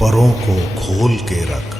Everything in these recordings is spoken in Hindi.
परों को खोल के रख,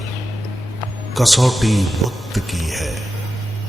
कसौटी वक्त की है,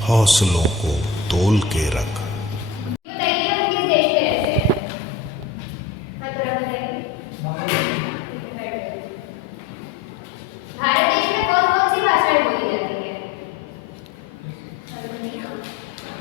हौसलों को तोल के रख। बताइए हम किस देश में रहते हैं? हाँ थोड़ा बताइए। भारत देश में कौन कौन सी भाषाएं बोली जाती है?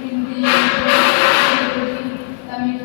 हिंदी, तमिल,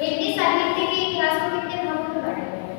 हिंदी साहित्य के इतिहास को कितने भागों में बांटा गया है?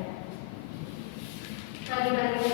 आगे बताइए।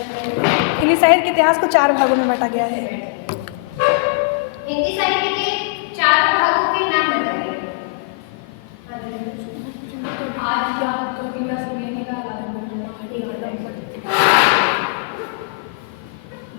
हिंदी साहित्य के इतिहास को 4 भागों में बांटा गया है। हिंदी साहित्य के 4 भागों के नाम बताइए। आज क्या कविता सुनने का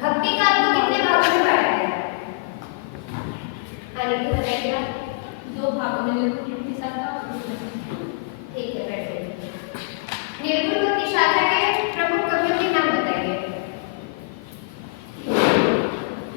भक्ति काल को कितने भागों में बांटा गया है? आगे बताइए। 2 भागों में निर्गुण भक्ति शाखा। ठीक है, बैठिए। निर्गुण भक्ति शाखा के प्रमुख कवियों के नाम बताइए।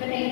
बताइए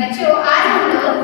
बच्चों, आज हम लोग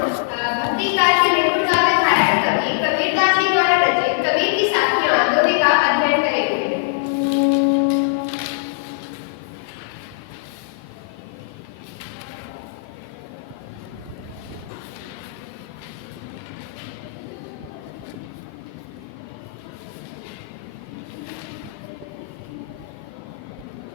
भक्ति काल के निर्गुण काव्य धारा के कवि कबीरदास जी द्वारा रचित कबीर की साखियां दोहे का अध्ययन करेंगे।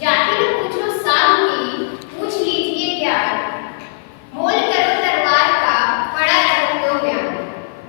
जाति न पूछो साधु की, पूछ लीजिए ज्ञान, मोल करो दरबार का, पड़ा रहो तो ज्ञान।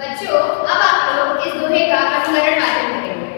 बच्चों, अब आप लोग इस दोहे का अनुकरण वाचन करेंगे।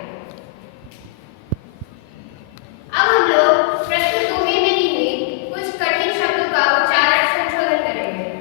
अब हम लोग प्रस्तुत दोहे में निहित कुछ कठिन शब्दों का उच्चारण संशोधन करेंगे।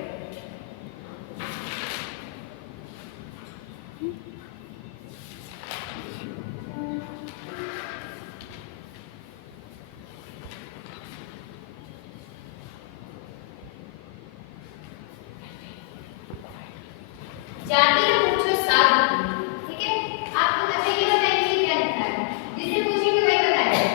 जाति न पूछो साधु की, ठीक है? आपको अच्छा ये बताइए कि क्या लिखा है? जिसे पूछेंगे वही बताएगा।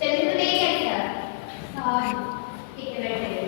चलिए बताइए क्या लिखा है? साधु। ठीक है, बैठिए।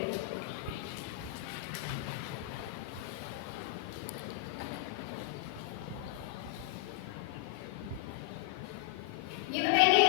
ये बताइए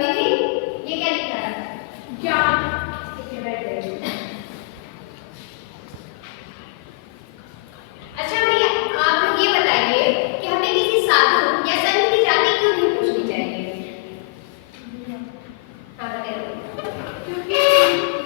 निधि, ये क्या लिखा है? ज्ञान। ठीक है, बैठिए। अच्छा भैया, आप लोग ये बताइए कि हमें किसी साधु या संत की जाति क्यों नहीं पूछनी चाहिए? हाँ बताइए। क्योंकि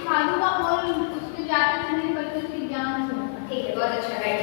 साधु का मोल उसके जाति से नहीं बल्कि उसके ज्ञान से होता है। ठीक है, बहुत अच्छा, बैठ।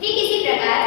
ठीक इसी प्रकार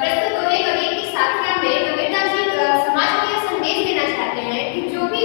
प्रस्तुत दोहे कबीर की साखियां में कबीरदास जी समाज को यह संदेश देना चाहते हैं कि जो भी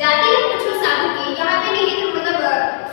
जाति में पूछो साधु की, यहाँ पे निहित मतलब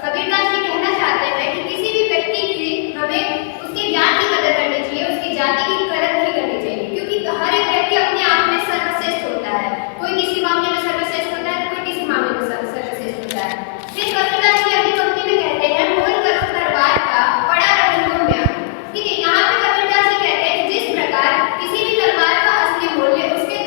कबीरदास जी कहना चाहते हैं कि किसी भी व्यक्ति की हमें उसके ज्ञान की कदर करनी चाहिए, उसकी जाति की कदर नहीं करनी चाहिए, क्योंकि हर एक व्यक्ति अपने आप में सर्वश्रेष्ठ होता है। कोई किसी मामले में सर्वश्रेष्ठ होता है, कोई किसी मामले में सर्वश्रेष्ठ होता है। फिर कबीरदास जी अगली पंक्ति में कहते हैं, मोल करो दरबार का, पड़ा रहो तो म्यान। ठीक है, यहाँ पे कबीरदास जी कहते हैं कि जिस प्रकार किसी भी तलवार का असली मूल्य उसके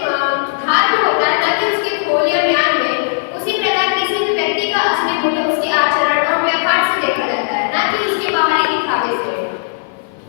धार में होता है, ना कि उसके खोल या म्यान में, उसी प्रकार किसी भी व्यक्ति का असली मूल्य उसके आचरण और व्यवहार से देखा जाता है, ना कि उसके बाहरी दिखावे से।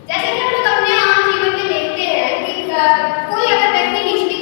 जैसे कि हम लोग अपने आम जीवन में देखते हैं कि कोई अगर व्यक्ति निचली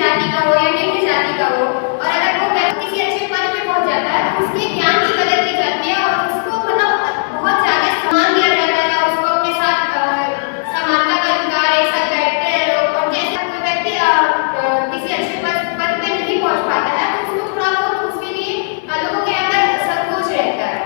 जाति का हो या निम्न जाति का हो, और अगर वो व्यक्ति किसी अच्छे पद पे पहुंच जाता है तो उसके ज्ञान की कदर की जाती है और उसको मतलब बहुत ज्यादा सम्मान दिया जाता है, और उसको अपने साथ समानता का अधिकार, एक साथ बैठते हैं लोग। और जैसा कोई व्यक्ति किसी अच्छे पद पे नहीं पहुंच पाता है तो उसको थोड़ा बहुत उसके लिए लोगों के अंदर संकोच रहता है।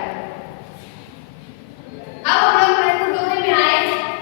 अब हम लोग प्रस्तुत दोहे में आए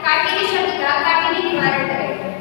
काठिन्य शब्द का काठिन्य निवारण करेंगे।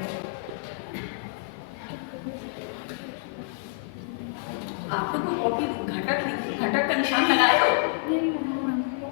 आप लोग को कॉपी घटक का निशान लगाए हो?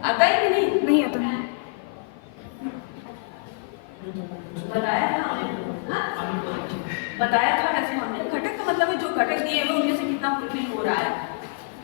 आता ही नहीं आता है। बताया था हमने, हाँ? बताया था ऐसे हमने। घटक का मतलब है जो घटक दिए हुए उनमें से कितना फुलफिल हो रहा है।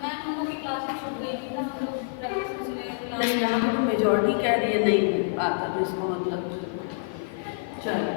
मैं हम लोग की क्लास में बोलेगी ना हम लोग प्रैक्टिस ले नहीं, यहाँ पे तो मेजॉरिटी कह रही है नहीं आता, तो इसका मतलब चलो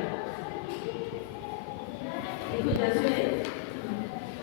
देखो, जैसे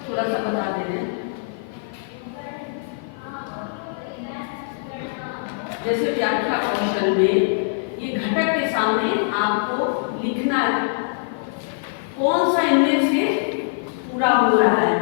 थोड़ा सा बता दे रहे हैं, जैसे व्याख्या कौशल में ये घटक के सामने आपको लिखना है कौन सा इनमें से पूरा हो रहा है।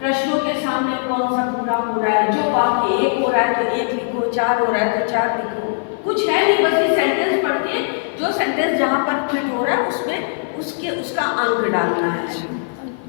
प्रश्नों के सामने कौन सा पूरा हो रहा है, जो वाक्य एक हो रहा है तो एक लिखो, चार हो रहा है तो चार लिखो, कुछ है नहीं, बस ये सेंटेंस पढ़ के जो सेंटेंस जहाँ पर फिट हो रहा है उसमें उसका अंक डालना है।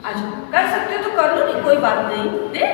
अच्छा, कर सकते हो तो कर लो, नहीं कोई बात नहीं, दे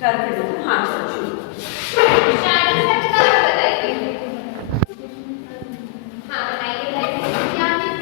करके दो। हाँ चलो शुरू। शादी शब्द का अर्थ बताइए। हाँ बताइए भाई, क्या है?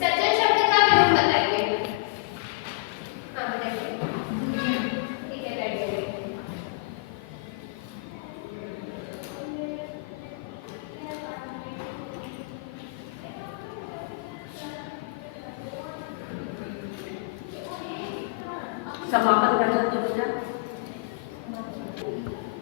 सज्जन शब्द का विलोम बताइए। हाँ बताइए। ठीक है, बैठ जाइए। समापन करना तो बच्चा।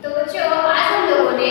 तो बच्चों, आज हम लोगों ने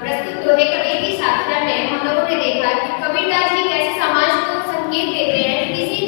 प्रस्तुत दोहे कबीर की साधना में हम लोगों ने देखा कि कबीरदास जी कैसे समाज को संकेत देते हैं कि किसी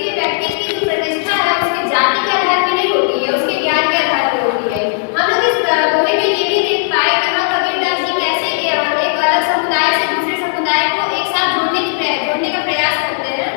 भी व्यक्ति की जो प्रतिष्ठा है उसके जाति के आधार पर नहीं होती है, उसके ज्ञान के आधार पर होती है। हम लोग इस दोहे में ये भी देख पाए कि हाँ, कबीरदास जी कैसे एक अलग समुदाय से दूसरे समुदाय को एक साथ जोड़ने का प्रयास करते हैं।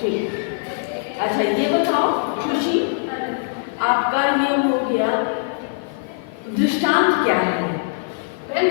ठीक, अच्छा ये बताओ खुशी, आपका ये हो गया, दृष्टांत क्या है? मैम